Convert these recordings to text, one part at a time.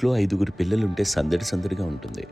ఇంట్లో 5గురు పిల్లలుంటే సందడి సందడిగా ఉంటుంది.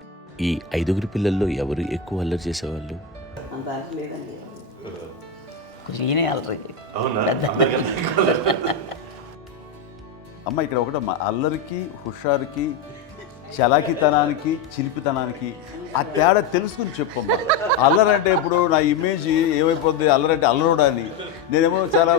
ఈ 5గురు పిల్లల్లో ఎవరు ఎక్కువ అల్లరి చేసేవాళ్ళు? అంత అలసి లేదండి. కొంచెం ఈయనే అలరి. అమ్మ ఇక్కడ ఒకటి అల్లరికి, హుషారుకి, చలాకితనానికి, చిలిపితనానికి ఆ తేడా తెలుసుకుని చెప్పమ్మా. అల్లరి అంటే ఇప్పుడు నా ఇమేజ్ ఏమైపోద్ది, అల్లరి అంటే అల్లరుడు అని. నేనేమో చాలా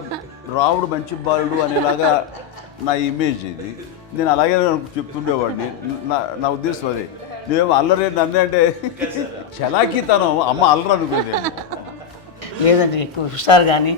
రావుడు మంచి బాలుడు అనేలాగా నా ఇమేజ్ ఇది. నేను అలాగే చెప్తుండేవాడిని. నా ఉద్దేశం అదే. నేనేమో అల్లరి నన్ను అంటే చలాకితనం అమ్మ అల్లరి అనుకునేది. లేదండి, ఎక్కువ హుషారు కానీ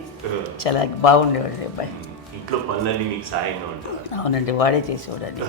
చాలా బాగుండేవాడు అబ్బాయి. ఇంట్లో పనులన్నీ మీకు సాయంగా ఉంటాయి? అవునండి, వాడే చేసేవాడు.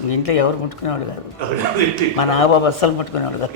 అది ఇంట్లో ఎవరు ముట్టుకునేవాడు కాదు. మా నాగబాబు అస్సలు ముట్టుకునేవాడు కాదు.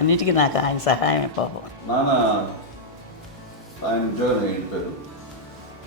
అన్నిటికీ నాకు ఆయన సహాయమే పాపం. నాన్న ఆయన ఉద్యోగం వెళ్ళిపోయారు.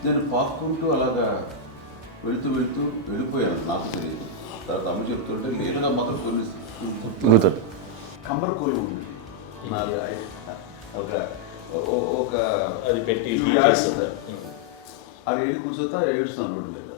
నేను పాక్కుంటూ అలాగా వెళుతూ వెళ్ళిపోయాను. నాకు తెలియదు. తర్వాత అమ్మ చెప్తుంటే నేనుగా మాత్రం కొన్ని కమ్మర కోలు ఉంది నాది. ఒక అది పెట్టి అది వెళ్ళి కూర్చోతా ఏడుస్తున్నాను రోడ్డు మీద.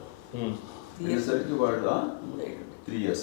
ఏసరికి వాళ్ళు 3 years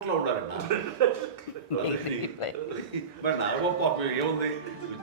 ఉండాలండి. మరి నాగబాబు పాపం ఏముంది,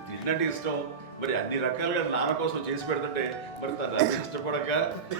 తిన్నట్టు ఇష్టం. మరి అన్ని రకాలుగా నాన్న కోసం చేసి పెడుతుంటే మరి తను ఇష్టపడక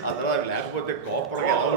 ఆ తర్వాత లేకపోతే కోపడక ఎలా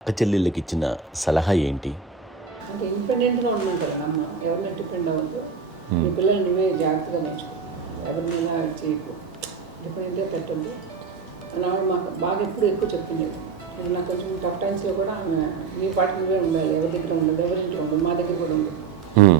అక్క చెల్లెళ్ళకి ఇచ్చిన సలహా ఏంటి? అంటే ఇండిపెండెంట్గా ఉండమంటారు అమ్మ. ఎవరిని డిపెండ్ అవ్వద్దు. నీ పిల్లలు నువ్వే జాగ్రత్తగా నేర్చుకో. ఎవరినైనా చేయకు, డిపెండెంట్గా పెట్టద్దు అని ఆవిడ మాకు బాగా ఎక్కువ చెప్తుండేది. నాకు కొంచెం టఫ్ టైమ్స్లో కూడా ఆమె నీ పాటు నువ్వే ఉండాలి, ఎవరి దగ్గర ఉండదు, ఎవరింట్లో ఉండదు, మా దగ్గర కూడా ఉండదు,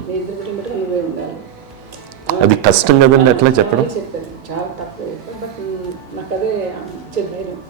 నీ ఇద్దరు కుటుంబం నువ్వే ఉండాలి. అది కష్టం కదండి అట్లా చెప్పడం. చెప్పారు, చాలా తక్కువ చెప్పారు. బట్ నాకు అదే ఇచ్చే ధైర్యం.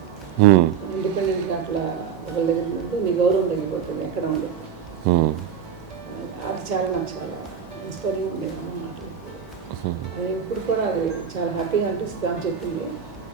ఇండిపెండెంట్గా అట్లా ఒకరి దగ్గర ఉంటే నీ గౌరవం తగ్గిపోతుంది, ఎక్కడ ఉండదు. అది చాలా నాకు చాలా ఇన్స్పైరింగ్ ఉండేది అమ్మ మాటలు. అది ఇప్పుడు కూడా అది చాలా హ్యాపీగా అనిపిస్తుంది అని చెప్పింది.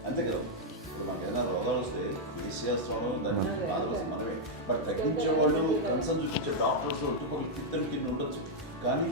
అంతే కదా. ఇప్పుడు మనకి ఏదైనా రోగాలు వస్తే తీసేస్తాను, దాన్ని బాధపడుతుంది మనమే. బట్ తగ్గించే వాళ్ళు, కన్సర్న్ చూపించే డాక్టర్స్ ఒట్టుకొక కింద కింద ఉండొచ్చు, కానీ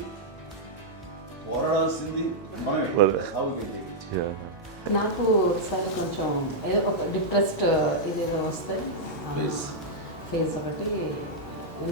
పోరాడాల్సింది మనమే. నాకు సార్ కొంచెం ఏదో ఒక డిప్రెస్డ్ ఇదేదో వస్తే ఫేజ్ ఒకటి,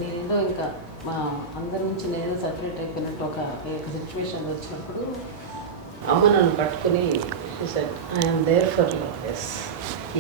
నేనేదో ఇంకా మా అందరి నుంచి నేను సపరేట్ అయిపోయినట్టు ఒక సిచ్యువేషన్ వచ్చినప్పుడు అమ్మ నన్ను పట్టుకుని I'm there for you. Yes,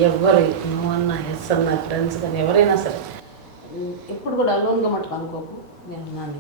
ఎవరు నువ్వు అన్నా ఎస్ అన్న ఫ్రెండ్స్ కానీ ఎవరైనా సరే ఎప్పుడు కూడా అలోన్గా మటుకు అనుకోకు, నేను నాన్న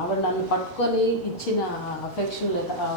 ఆవిడ నన్ను పట్టుకొని ఇచ్చిన అఫెక్షన్ లేదా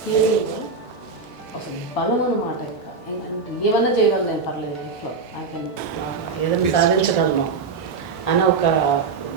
ఫీలింగ్ అసలు బలం అన్నమాట. ఇంకా ఏమన్నా చేయగలను నేను, పర్లేదు లైఫ్లో ఏదైనా సాధించగలను అని ఒక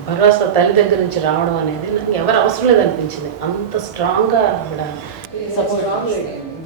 భరోసా తల్లి దగ్గర నుంచి రావడం అనేది నాకు ఎవరు అవసరం లేదనిపించింది. అంత స్ట్రాంగ్గా ఆవిడ support,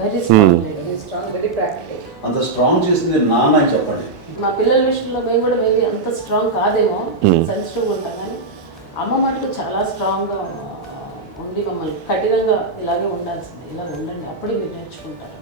very strong, very practical. అంత స్ట్రాంగ్ చేసింది నాన్న చెప్పండి. మా పిల్లల విషయంలో మేము కూడా మేబీ అంత స్ట్రాంగ్ కాదేమో, సెన్సిటివ్గా ఉంటాం, కానీ అమ్మ మటుకు చాలా స్ట్రాంగ్గా ఉండి మమ్మల్ని కఠినంగా ఇలాగే ఉండాల్సింది, ఇలా ఉండండి అప్పుడే మీరు నేర్చుకుంటారు.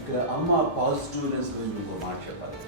ఇక్కడ అమ్మ పాజిటివ్నెస్ గురించి మీకు మాట చెప్పాలి.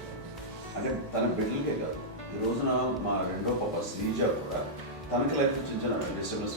అంటే తన బిడ్డలకే కాదు, ఈ రోజున మా రెండో పాప శ్రీజ కూడా తనకి లైఫ్ చిన్న చిన్న డిస్టర్బెన్స్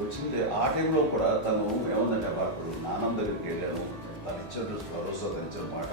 వచ్చింది. ఆ టైంలో కూడా తను ఏముందంటే అప్పుడు నాన్న దగ్గరికి వెళ్ళాను, తను ఇచ్చిన భరోసా, తను ఇచ్చిన మాట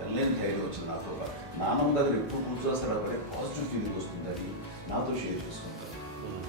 వెళ్ళలేని ధైర్యం వచ్చింది నాతో. నాన్నమ్మ దగ్గర ఎప్పుడు కూర్చోస్తాడు అప్పుడే పాజిటివ్ ఫీలింగ్ వస్తుందని నాతో షేర్ చేసుకుంటాను.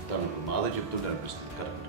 తను మాతో చెప్తుంటే అనిపిస్తుంది కరెక్ట్.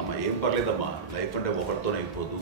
అమ్మ ఏం పర్లేదమ్మా, లైఫ్ అంటే ఒకరితోనే అయిపోదు,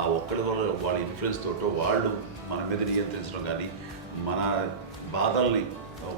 ఆ ఒక్కడి వల్ల వాళ్ళ ఇన్ఫ్లుయెన్స్ తోటో వాళ్ళు మన మీద నియంత్రించడం కానీ మన బాధల్ని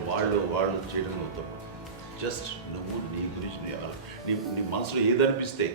వాళ్ళు చేయడం అవుతాం. జస్ట్ నువ్వు నీ గురించి నీ మనసులో ఏదనిపిస్తే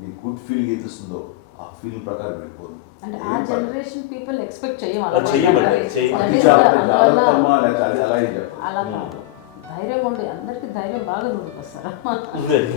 నీ గుడ్ ఫీలింగ్ ఏది వస్తుందో ఆ ఫీలింగ్ ప్రకారం వెళ్ళిపోదు. అంటే ఆ జనరేషన్ పీపుల్ ఎక్స్పెక్ట్ చేయం అలా కాదు. ధైర్యం ఉండి అందరికీ ధైర్యం బాగా దూరుకొస్తారు.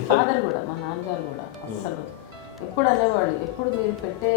ఫాదర్ కూడా, మా నాన్నగారు కూడా అస్సలు ఎప్పుడు అనేవాడు, ఎప్పుడు మీరు పెట్టే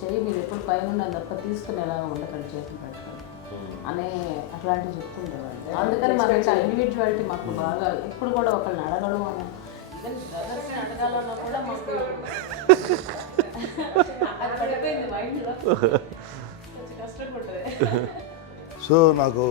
చెయ్యి మీరు ఎప్పుడు పైన ఉండాలి తప్ప తీసుకుని ఎలా ఉండకండి, చేతులు పెట్టుకొని అనే అట్లాంటివి చెప్తుండేవాళ్ళు. అందుకని మనకి ఇండివిజువాలిటీ మాకు బాగా ఎప్పుడు కూడా ఒకళ్ళని అడగడం అని, ఈవెన్ బ్రదర్స్ని అడగాలన్నా కూడా మాకు అది పడిపోయింది మైండ్లో, కొంచెం కష్టపడ్డది. సో నాకు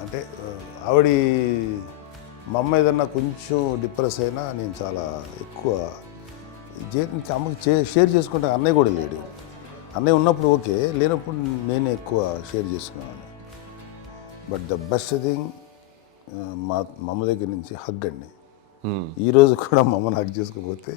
అంటే ఆవిడ మా అమ్మ ఏదన్నా కొంచెం డిప్రెస్ అయినా నేను చాలా ఎక్కువ అమ్మకి షేర్ చేసుకుంటే అన్నయ్య కూడా లేడు. అన్నయ్య ఉన్నప్పుడు ఓకే, లేనప్పుడు నేనే ఎక్కువ షేర్ చేసుకున్నాను. బట్ ద బెస్ట్ థింగ్ మా అమ్మ దగ్గర నుంచి హగ్ అండి. ఈరోజు కూడా మా అమ్మని హగ్ చేసుకోకపోతే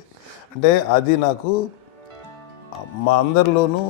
అంటే అది నాకు మా అందరిలోనూ,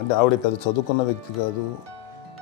అంటే ఆవిడ పెద్ద చదువుకున్న వ్యక్తి కాదు,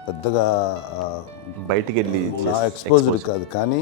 పెద్దగా బయటికి వెళ్ళి ఎక్స్పోజర్ కాదు, కానీ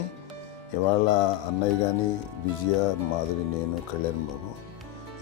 ఇవాళ అన్నయ్య కానీ విజయ, మాధవి, నేను, కళ్యాణ్ బాబు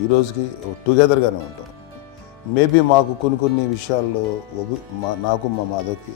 ఈ రోజుకి టుగెదర్గానే ఉంటాం. మేబీ మాకు కొన్ని విషయాల్లో నాకు మా మాధవ్కి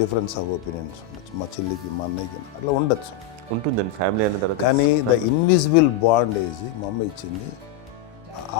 డిఫరెన్స్ ఆఫ్ ఒపీనియన్స్ ఉండొచ్చు, మా చెల్లికి మా అన్నయ్యకి అట్లా ఉండొచ్చు, ఉంటుందండి ఫ్యామిలీ అన్న తర్వాత. కానీ ద ఇన్విజిబుల్ బాండేజ్ మా అమ్మ ఇచ్చింది,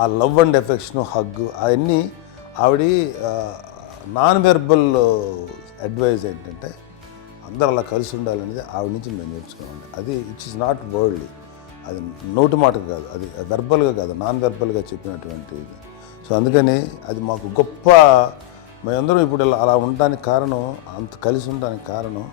ఆ లవ్ అండ్ ఎఫెక్షన్, హగ్, అవన్నీ ఆవిడ నాన్ వెర్బల్ అడ్వైజ్ ఏంటంటే అందరూ అలా కలిసి ఉండాలనేది ఆవిడ నుంచి మేము నేర్చుకోవాలి. అది ఇట్స్ ఇస్ నాట్ వర్డ్లీ, అది నోటి మాట కాదు, అది వెర్బల్గా కాదు, నాన్ వెర్బల్గా చెప్పినటువంటి ఇది. సో అందుకని అది మాకు గొప్ప, మేమందరం ఇప్పుడు అలా ఉండడానికి కారణం, అంత కలిసి ఉండడానికి కారణం,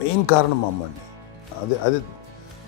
మెయిన్ కారణం మా అమ్మ అండి. అది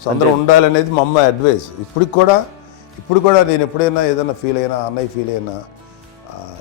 సో అందరూ ఉండాలనేది మా అమ్మ అడ్వైస్. ఇప్పుడు కూడా నేను ఎప్పుడైనా ఏదైనా ఫీల్ అయినా, అన్నయ్య ఫీల్ అయినా,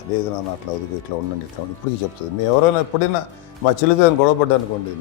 లేదు నాన్న అట్లా వదుకు, ఇట్లా ఉండండి, ఇట్లా ఉండి ఇప్పటికీ చెప్తుంది. మేము ఎవరైనా ఎప్పుడైనా మా చెల్లితో గొడవపడ్డా అనుకోండి,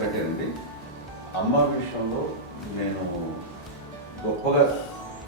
కట్టేనండి. అమ్మ విషయంలో నేను గొప్పగా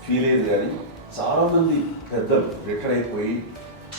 ఫీల్ అయ్యేది, కానీ చాలామంది పెద్దలు రిటైర్ అయిపోయి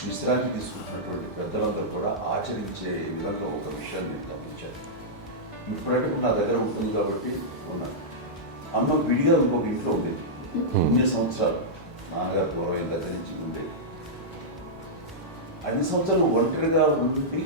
విశ్రాంతి తీసుకుంటున్నటువంటి పెద్దలందరూ కూడా ఆచరించే విధంగా ఒక విషయాన్ని నేను గమనించాను. ఇప్పుడంటే నా దగ్గర ఉంటుంది కాబట్టి ఉన్నాను. అమ్మ విడిగా ఇంకొక ఇంట్లో ఉండేది, 9 సంవత్సరాలు నాన్నగారు దూరం అయిన దగ్గర నుంచి ఉండేది. 5 సంవత్సరాలు ఒంటరిగా ఉండి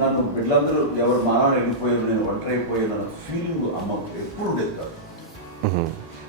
నన్ను బిడ్డలందరూ ఎవరు మానవుని వెళ్ళిపోయారు, నేను ఒంటరి అయిపోయాను అన్న ఫీలింగ్ అమ్మకు ఎప్పుడు ఉండేది కాదు.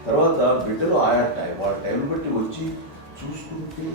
తర్వాత బిడ్డలు వాళ్ళ టైం బట్టి వచ్చి చూసుకుంటే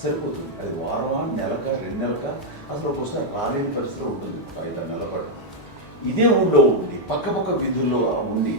సరిపోతుంది. అది వారమా, నెలక, 2 నెలక అసలు ఒకసారి రాలేని పరిస్థితిలో ఉంటుంది 5 నెలల పాటు. ఇదే ఊళ్ళో ఉండి పక్క వీధుల్లో ఉండి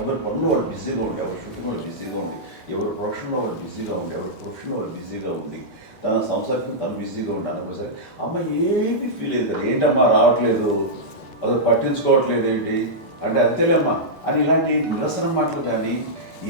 ఎవరి పనులు వాళ్ళు బిజీగా ఉండి, ఎవరి షూటింగ్ వాళ్ళు బిజీగా ఉండి, ఎవరి ప్రొఫెషన్లో వాళ్ళు బిజీగా ఉండి, ఎవరి ప్రొఫెషన్లో వాళ్ళు బిజీగా ఉండి, తన సంసారం తను బిజీగా ఉంటాను ఒకసారి అమ్మ ఏమీ ఫీల్ అయ్యేది కదా, ఏంటమ్మా రావట్లేదు, అసలు పట్టించుకోవట్లేదు ఏంటి అంటే అంతేలేమ్మా అని ఇలాంటి నిరసన మాటలు కానీ,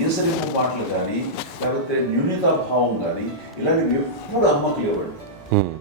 ఈసరింపు మాటలు కానీ, లేకపోతే న్యూనతాభావం కానీ ఇలాంటివి ఎప్పుడు అమ్మకు లేవండి.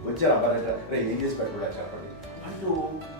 వచ్చారు అబ్బాయి ఏం చేసి పెట్టడా చెప్పండి అంటూ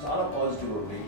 చాలా పాజిటివ్ ఉండి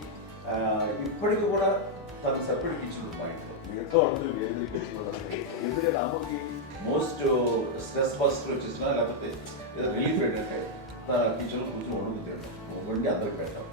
ఇప్పటికీ కూడా తను సపరేట్ కిచెన్ మా ఇంట్లో ఎంతో ఉంటుంది వేరే కిచెన్. ఎందుకంటే అమ్మకి మోస్ట్ స్ట్రెస్ బస్టర్ వచ్చేసినా లేకపోతే ఏదో రిలీఫ్ ఏంటంటే తన కిచెన్లో కూర్చొని వండుకుతాడు, వండి అందరికి పెట్టాం.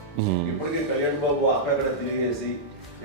ఇప్పటికీ కళ్యాణ్ బాబు అక్కడక్కడ తిరిగేసి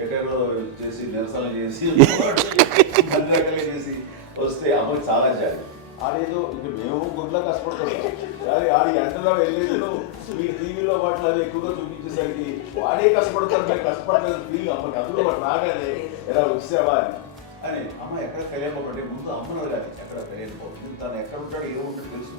ఎక్కడో చేసి నిరసన చేసి అన్ని రకాలుగా చేసి వస్తే అమ్మకి చాలా జాలి. ఆడేదో ఇంక మేము గుడ్లా కష్టపడుతున్నాం కానీ ఆడి ఎంతలో వెళ్ళేదో మీ టీవీలో వాటిలో అది ఎక్కువగా చూపించేసరికి వాడే కష్టపడతారు, మేము కష్టపడలేదు ఫీల్ అమ్మకి. అందులో వాడు రాగానే ఎలా వచ్చావా అని అమ్మ ఎక్కడ కళ్యాణ్ బాబు అంటే ముందు అమ్మను కానీ ఎక్కడ కళ్యాణ్ బాబు తను ఎక్కడ ఉంటాడు ఏముంటాడు తెలుసు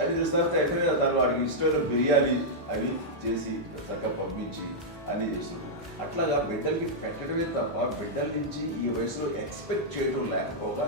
అది తెలిసిన తర్వాత ఎక్కడ తను వాడికి ఇష్టమైన బిర్యానీ అవి చేసి చక్కగా పంపించి అన్నీ చేస్తుంటాడు. అట్లాగా బిడ్డలకి పెట్టడమే తప్ప బిడ్డల నుంచి ఈ వయసులో ఎక్స్పెక్ట్ చేయడం లేకపోగా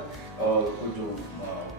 కొంచెం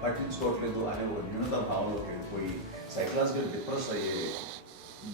పట్టించుకోవట్లేదు అనే ఒక న్యూనత భావంలోకి వెళ్ళిపోయి సైకలాజికల్ డిప్రెస్ అయ్యే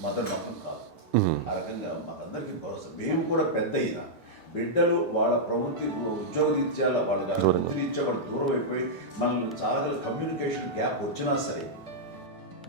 మదర్ మొత్తం కాదు. ఆ రకంగా మాకందరికీ భరోసా. మేము కూడా పెద్ద అయినా బిడ్డలు వాళ్ళ ప్రవృత్తి ఉద్యోగరీత్యాల వాళ్ళ వృత్తిరీత్యా వాళ్ళు దూరం అయిపోయి మనల్ని చాలా కమ్యూనికేషన్ గ్యాప్ వచ్చినా సరే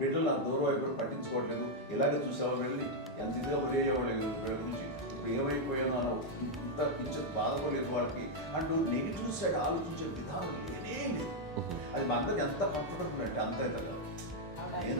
బిడ్డలు నాకు దూరం అయిపోయి పట్టించుకోవట్లేదు. ఇలాగే చూసావా వెళ్ళి ఎంత ఇదిగా వదిలేవాళ్ళు గురించి ఇప్పుడు ఏమైపోయానో అన్న ఇంత కించెం బాధపడలేదు వాళ్ళకి అంటూ నెగిటివ్ సైడ్ ఆలోచించే విధానం లేనే లేదు. అది మా అందరికి ఎంత కంఫర్టబుల్ అంటే అంత అయితే కదా.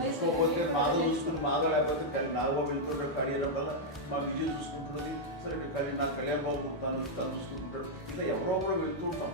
చూసుకోకపోతే మాధవ్ చూసుకుని మాధవ్ లేకపోతే నాగబాబు వెళ్తుంటాడు కడియడం వల్ల మా విజయ్ చూసుకుంటున్నది సరే నాకు కళ్యాణ్ బాబు తను చూసుకుంటుంటాడు. ఇలా ఎవరో కూడా వెళ్తూ ఉంటాం.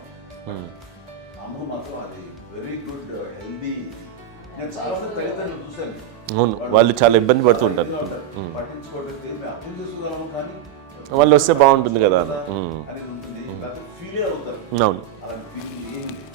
అమ్మ మాత్రం అది వెరీ గుడ్ హెల్దీ. నేను చాలా మంది తల్లిదండ్రులు చూశాను, అవును వాళ్ళు చాలా ఇబ్బంది పడుతుంటారు, పట్టించుకోవట్లేదు మేము అర్థం చేసుకోగలము కానీ వాళ్ళు వస్తే బాగుంటుంది కదా అనేది ఉంటుంది. ఫీల్ అవుతారు, అవును అలాంటి ఫీల్ ఏం లేదు.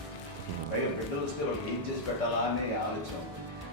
పైగా బిడ్డలు వస్తే వాళ్ళు ఏం చేసి పెట్టాలా అనే ఆలోచన.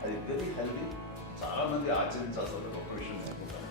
అది వెరీ హెల్దీ. చాలా మంది ఆచరించాల్సిన గొప్ప విషయం అనుకుంటాను.